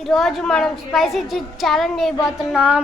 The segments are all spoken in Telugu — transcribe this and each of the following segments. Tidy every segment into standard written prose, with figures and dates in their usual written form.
ఈరోజు మనం స్పైసీ ఛాలెంజ్ చేయబోతున్నాం.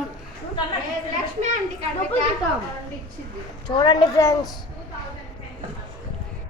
చూడండి ఫ్రెండ్స్,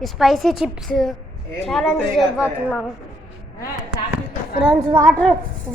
ఈ స్పైసీ చిప్స్ ఛాలెంజ్ చేయబోతున్నాం ఫ్రెండ్స్.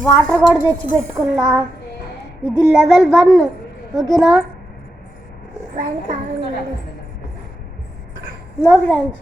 వాటర్ కూడా తెచ్చి పెట్టుకున్నా. ఇది లెవెల్ 1, ఓకేనా? నో ఫ్రెండ్స్,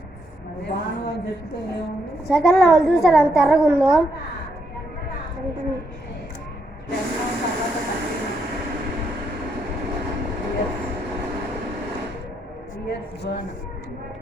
సెకండ్ లెవెల్ చూసారు అంత ఎర్రగా ఉందో.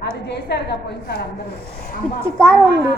అది చేశారుగా పోయినసారి అందరూ. పిచ్చి కారం ఉంది,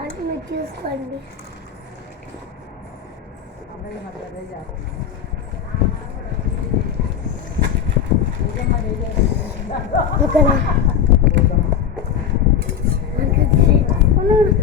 అది మీరు చూసుకోండి.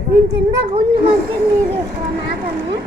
నేను తిందా గుంజు మంచి నీరు నాకని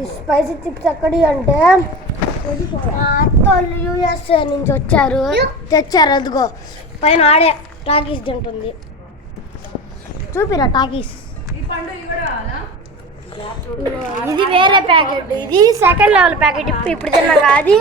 ఈ స్పైసీ చిప్స్ ఎక్కడి అంటే అత్తోళ్ళు USA నుంచి తెచ్చారు. అదిగో పైన ఆడే టాకీస్ తింటుంది. చూపిరా టాకీస్. ఇది వేరే ప్యాకెట్, ఇది సెకండ్ లెవెల్ ప్యాకెట్. ఇప్పుడు తిన్నాక అది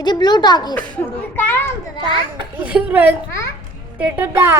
ఇది బ్లూ టాకీస్. తిట్టుద్దా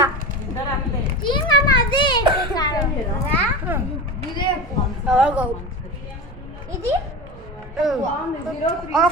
ఇది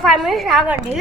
5 minutes ఆగండి.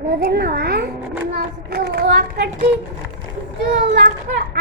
నువ్వు తిన్నావా? ఒక్కటి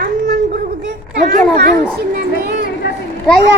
అమ్మ గురుకు ట్రై చేస్తా.